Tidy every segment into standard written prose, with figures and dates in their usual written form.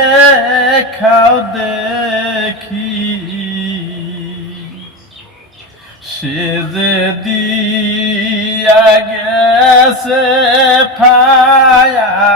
দেখাও দেখি সে যে দিয়া গেছে ফায়াকি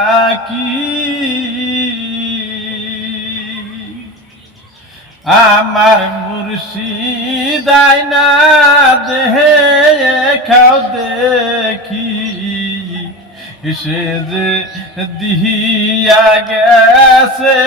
আমার মুর্শিদ আইনা দেখাও দেখি সে যে দিয়া গেছে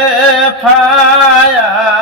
ফায়াকি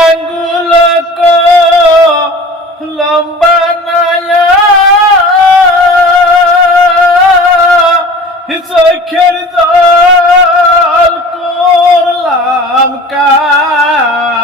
আঙ্গুল লম্বা নায়া চোখের জল করলাম কালি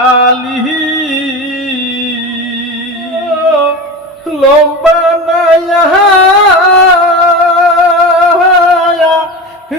লম্বা নায়া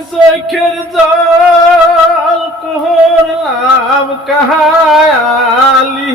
চোখের জল করলাম কালি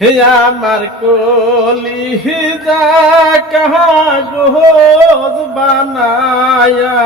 হে আমার কলি যা কাগজ বানায়া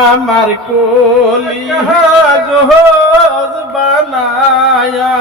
আমার কলি কাগজ বানায়া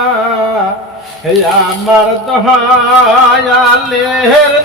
হে আমার দয়ালের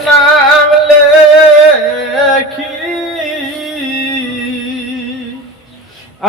নাম লেখি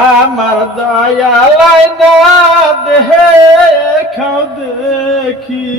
আমার দয়ালাই না দেখাও দেখি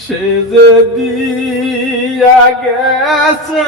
সে যে দিয়া গেছে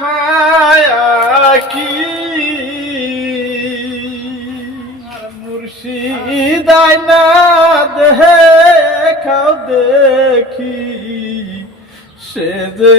ফায়াকি মুর্শিদ আইনা দেখাও দেখি সে যে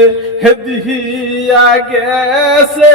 দিয়া গেছে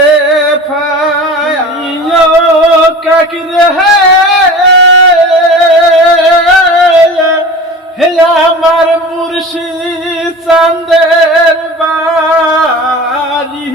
ফায়া কাকিরে হে আমার মুর্শিদ চাঁদের বাড়ি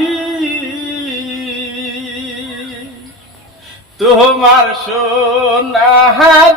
তোমার সোনা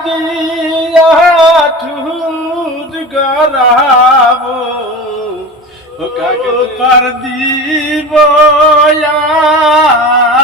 দিয়া ঠুট গড়াবো কাগজ দিব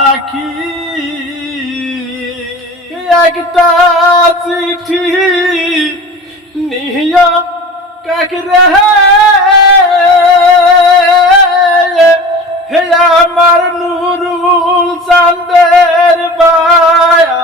আখি একটা চিঠি নিয় কাকরে হে আমার নুরুল চাঁদের বাড়ি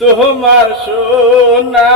তোমার সোনা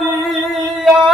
দিয়া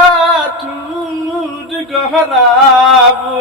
ঠুট গহরাবো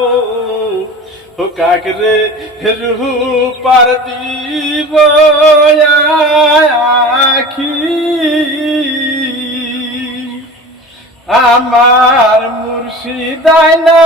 ও কাকরে রূপার দিব আখি আমার মুর্শিদ আইনা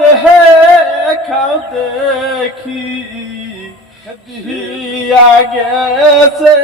দেখাও দেখি দিয়া গেছে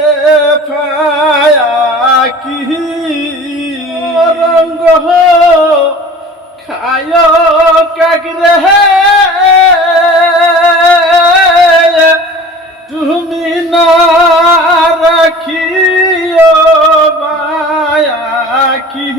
ফায়াকি রঙ্গ খায় কাকরে তুমি না রাখিও বায়াকি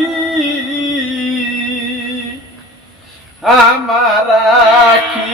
আমার রাখি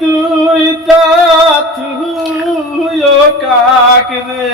দুইটা তুইও কাকরে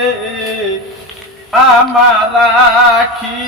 আমার রাখি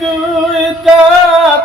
দুইটা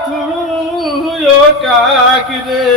তুইও কাকরে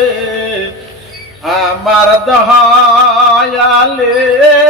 আমার দয়ালে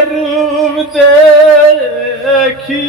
রূপ দেখি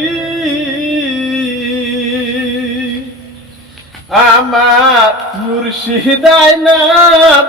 আমার মুর্শিদ আইনা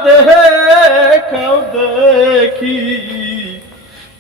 দেখাও দেখি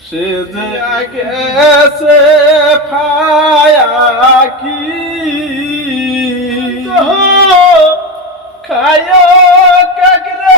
সে যে গেছে ফায়াকি খায় কাকরে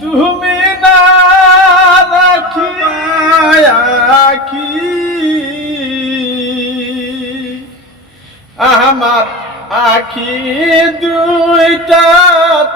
তুমি না রাখি আমার আখি দুইটা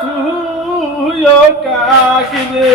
তুইও কাকরে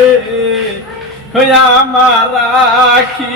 আমার আখি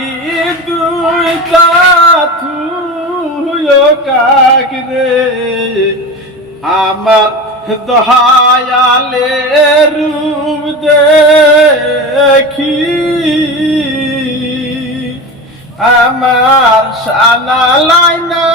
দুইটা কাকি রে আমার দয়ালে রূপ দেখি আমার সানা লাইনা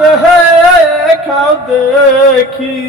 দেখাও দেখি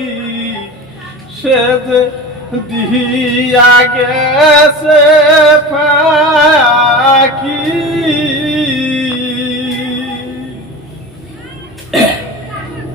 সে যে দিয়া গেছে ফাঁকি।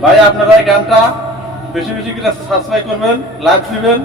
ভাই আপনারা এই গানটা বেশি বেশি করে সাবস্ক্রাইব করবেন, লাইক দিবেন।